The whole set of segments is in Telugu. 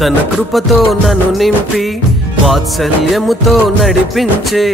తన కృపతో నన్ను నింపి వాత్సల్యముతో నడిపించే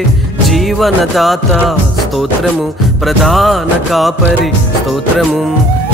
జీవనదాత స్తోత్రము, ప్రధాన కాపరి స్తోత్రము.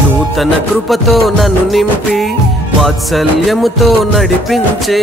నూతన కృపతో నన్ను నింపి వాత్సల్యముతో నడిపించే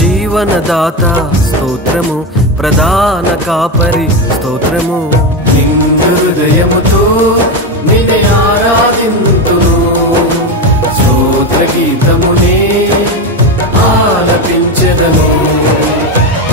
జీవనదాత స్తోత్రము, ప్రధాన కాపరి స్తోత్రము. నిండు హృదయముతో నిన్నే ఆరాధింతును, స్తోత్ర గీతమునే ఆలపించెదను.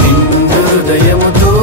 నిండు హృదయముతో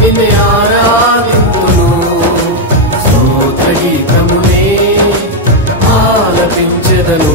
నిన్నే ఆరాధింతును, స్తోత్ర గీతమునే ఆలపించెదను.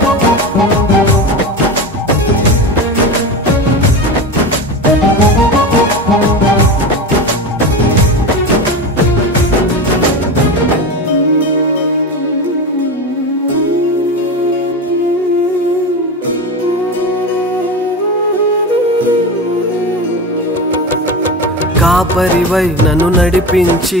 కాపరివై నన్ను నడిపించి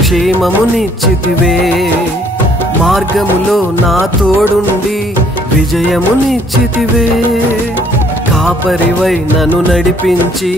క్షేమమునిచ్చితివే, మార్గములో నా తోడుండి విజయమునిచ్చితివే. కాపరివై నన్ను నడిపించి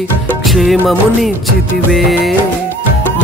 క్షేమమునిచ్చితివే,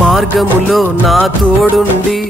మార్గములో నా తోడుండి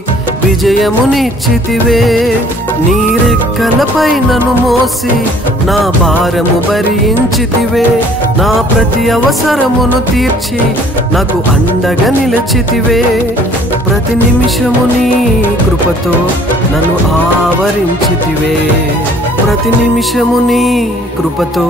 విజయమునిచ్చితివే. నీ రెక్కలపై నన్ను మోసి నా భారము భరించితివే, నా ప్రతి అవసరమును తీర్చి నాకు అండగా నిలచితివే. ప్రతి నిమిషము నీ కృపతో నన్ను ఆవరించితివే, ప్రతి నిమిషము నీ కృపతో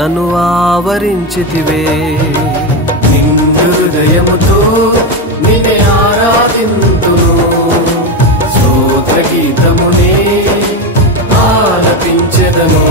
నన్ను ఆవరించితివే. నిండు హృదయముతో నిన్నే ఆరాధింతును, స్తోత్ర గీతమునే ఆలపించెదను.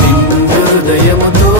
నిండు హృదయముతో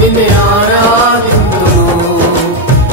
నిన్నే ఆరాధింతును,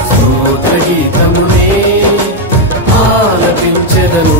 స్తోత్ర గీతమునే ఆలపించెదను.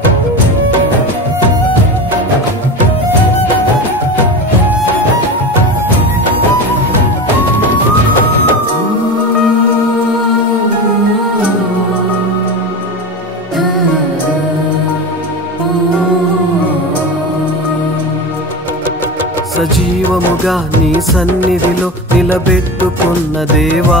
సజీవముగా నీ సన్నిధిలో నిలబెట్టుకున్న దేవా,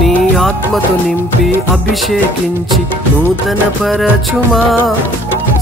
నీ ఆత్మతో నింపి అభిషేకించి నూతన పరచుమా.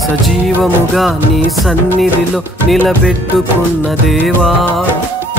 సజీవముగా నీ సన్నిధిలో నిలబెట్టుకున్న దేవా,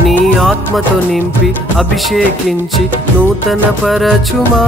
నీ ఆత్మతో నింపి అభిషేకించి నూతన పరచుమా.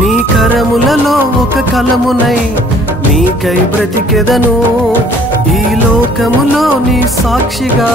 నీ కరములలో ఒక కలమునై నీకై బ్రతికెదను, ఈ లోకములో నీ సాక్షిగా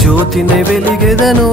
జ్యోతిని వెలిగెదను.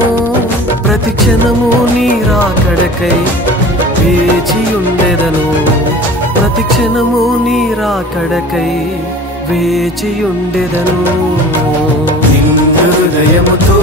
ప్రతి క్షణము నీ రాకడకై వేచియుండెదను, ప్రతి క్షణము నీ రాకడకై వేచియుండెదను. నిండు హృదయముతో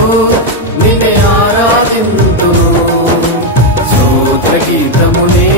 నిన్నే ఆరాధింతును, స్తోత్ర గీతమునే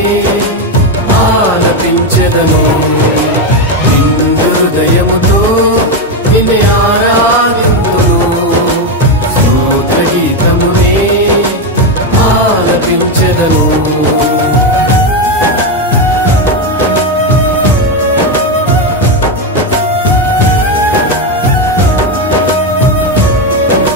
ఆలపించెదను. నిండు హృదయముతో నిన్నే ఆరాధింతును, స్తోత్ర గీతమునే ఆలపించెదను.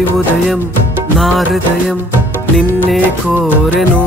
ప్రతి ఉదయం నా హృదయం నిన్నే కోరెను,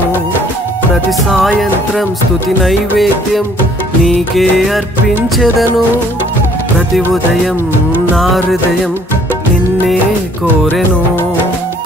ప్రతి సాయంత్రం స్తుతి నైవేద్యం నీకే అర్పించెదను. ప్రతి ఉదయం నా హృదయం నిన్నే కోరెను,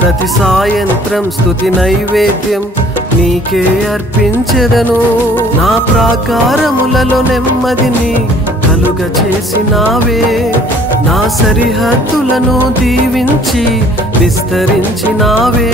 ప్రతి సాయంత్రం స్తుతి నైవేద్యం నీకే అర్పించెదను. నా ప్రాకారములలో నెమ్మదిని కలుగ చేసినావే, నా సరిహద్దులను దీవించి విస్తరించినావే.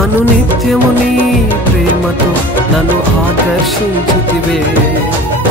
అనునిత్యము నీ ప్రేమతో నన్ను ఆకర్షించితివే,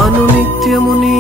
అనునిత్యము నీ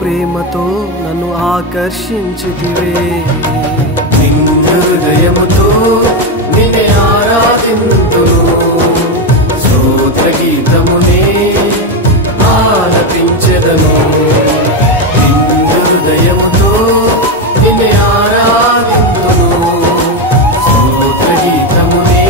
ప్రేమతో నన్ను ఆకర్షించితివే. నిన్ను హృదయముతో నిన్నే ఆరాధింతును, స్తోత్ర గీతమునే ఆలపించెదను. నిన్ను హృదయముతో నిన్నే ఆరాధింతును, స్తోత్ర గీతమునే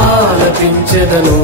ఆలపించెదను.